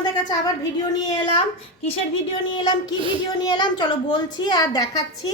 তোমাদের কাছে আবার ভিডিও নিয়ে এলাম। কিসের ভিডিও নিয়ে এলাম, কি ভিডিও নিয়ে এলাম চলো বলছি আর দেখাচ্ছি।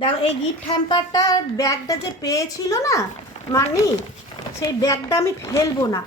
দেখো এই গিফট হ্যাম্পারটার ব্যাগটা যে পেয়েছিল না মানি, সেই ব্যাগটা আমি ফেলবো না।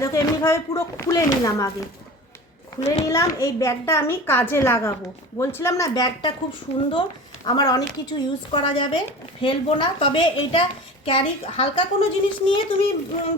দেখো এমনিভাবে পুরো খুলে নিলাম, আগে খুলে নিলাম। এই ব্যাগটা আমি কাজে লাগাবো, বলছিলাম না ব্যাগটা খুব সুন্দর, আমার অনেক কিছু ইউজ করা যাবে, ফেলবো না। তবে এইটা ক্যারি, হালকা কোনো জিনিস নিয়ে তুমি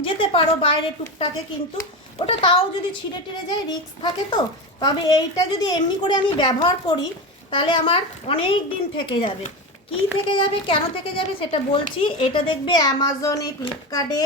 যেতে পারো বাইরে টুকটাকে, কিন্তু ওটা তাও যদি ছিঁড়ে টিড়ে যায় রিস্ক থাকে তো। তবে এইটা যদি এমনি করে আমি ব্যবহার করি তাহলে আমার অনেক দিন থেকে যাবে। কি থেকে যাবে, কেন থেকে যাবে সেটা বলছি। এটা দেখবে অ্যামাজনে, ফ্লিপকার্টে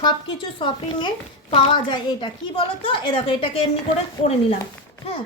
সব কিছু শপিংয়ে পাওয়া যায়। এটা কি বলো তো, এ দেখো এটাকে এমনি করে করে নিলাম, হ্যাঁ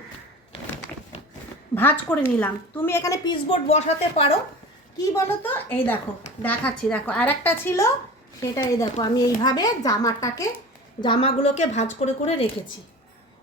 ভাঁজ করে নিলাম। তুমি এখানে পিসবোর্ড বসাতে পারো। কি বলো তো, এই দেখো দেখাচ্ছি, দেখো আর একটা ছিল সেটা, এই দেখো আমি এইভাবে জামাগুলোকে ভাঁজ করে করে রেখেছি।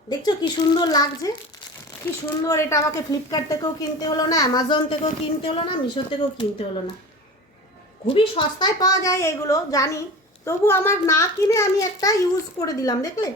দেখছো কি সুন্দর লাগছে, কি সুন্দর। এটা আমাকে ফ্লিপকার্ট থেকেও কিনতে হলো না, অ্যামাজন থেকেও কিনতে হলো না, মিশো থেকেও কিনতে হলো না, খুবই সস্তায় পাওয়া যায় এগুলো জানি। তবু আমার না কিনে আমি একটা ইউজ করে দিলাম, দেখলে।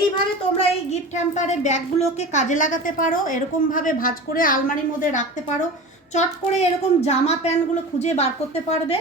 এইভাবে তোমরা এই গিফট হ্যাম্পারে ব্যাগগুলোকে কাজে লাগাতে পারো, এরকমভাবে ভাঁজ করে আলমারির মধ্যে রাখতে পারো। চট করে এরকম জামা প্যান্টগুলো খুঁজে বার করতে পারবে,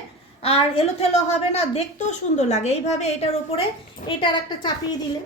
আর এলোথেলো হবে না, দেখতেও সুন্দর লাগে। এইভাবে এটার ওপরে এটার একটা চাপিয়ে দিলে,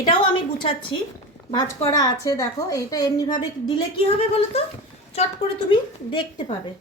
এটাও আমি গুছাচ্ছি, ভাঁজ করা আছে। দেখো এটা এমনিভাবে দিলে কি হবে বলো তো, চট করে তুমি দেখতে পাবে।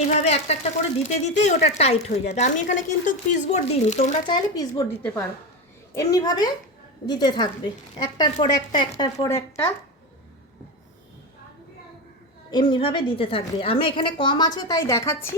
এইভাবে একটা একটা করে দিতে দিতেই ওটা টাইট হয়ে যাবে। আমি এখানে কিন্তু পিসবোর্ড দিইনি, তোমরা চাইলে পিসবোর্ড দিতে পারো। এমনিভাবে দিতে থাকবে, একটার পর একটা, একটার পর একটা, এমনিভাবে দিতে থাকবে। আমি এখানে কম আছে তাই দেখাচ্ছি,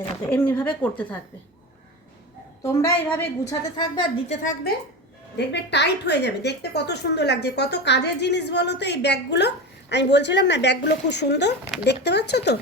এভাবে এমনিভাবে করতে থাকবে। তোমরা এইভাবে গুছাতে থাকবে আর দিতে থাকবে, দেখবে টাইট হয়ে যাবে। দেখতে কত সুন্দর লাগছে, কত কাজের জিনিস বলো তো এই ব্যাগগুলো। আমি বলছিলাম না ব্যাগগুলো খুব সুন্দর, দেখতে পাচ্ছ তো,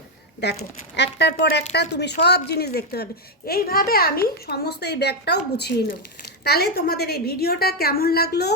দেখো একটার পর একটা তুমি সব জিনিস দেখতে পাবে। এইভাবে আমি সমস্ত এই ব্যাগটাও গুছিয়ে নেব। তাহলে তোমাদের এই ভিডিওটা কেমন লাগলো,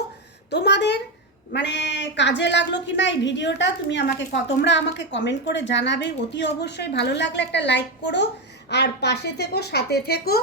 তোমাদের মানে কাজে লাগলো কি না এই ভিডিওটা, তোমরা আমাকে কমেন্ট করে জানাবে অতি অবশ্যই। ভালো লাগলে একটা লাইক করো, আর পাশে থেকো, সাথে থেকো,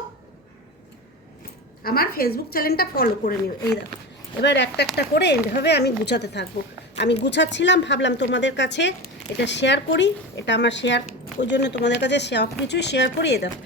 আমার ফেসবুক চ্যানেলটা ফলো করে নিও। এই দেখো এবার একটা একটা করে এইভাবে আমি গুছাতে থাকবো। আমি গুছাচ্ছিলাম, ভাবলাম তোমাদের কাছে এটা শেয়ার করি, এটা আমার শেয়ার, ওই জন্য তোমাদের কাছে সব কিছুই শেয়ার করি। এ দেখো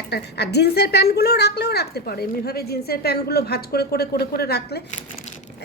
একটা, আর জিন্সের প্যান্টগুলোও রাখলেও রাখতে পারো, এমনিভাবে জিন্সের প্যান্টগুলো ভাঁজ করে করে করে করে রাখলে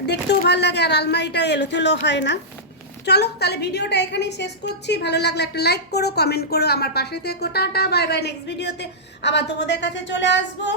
দেখতেও ভালো লাগে, আর আলমারিটা এলোথেলো হয় না। চলো তাহলে ভিডিওটা এখানেই শেষ করছি। ভালো লাগলে একটা লাইক করো, কমেন্ট করো, আমার পাশে থেকো। Tata, bye bye. নেক্সট ভিডিওতে আবার তোমাদের কাছে চলে আসবো।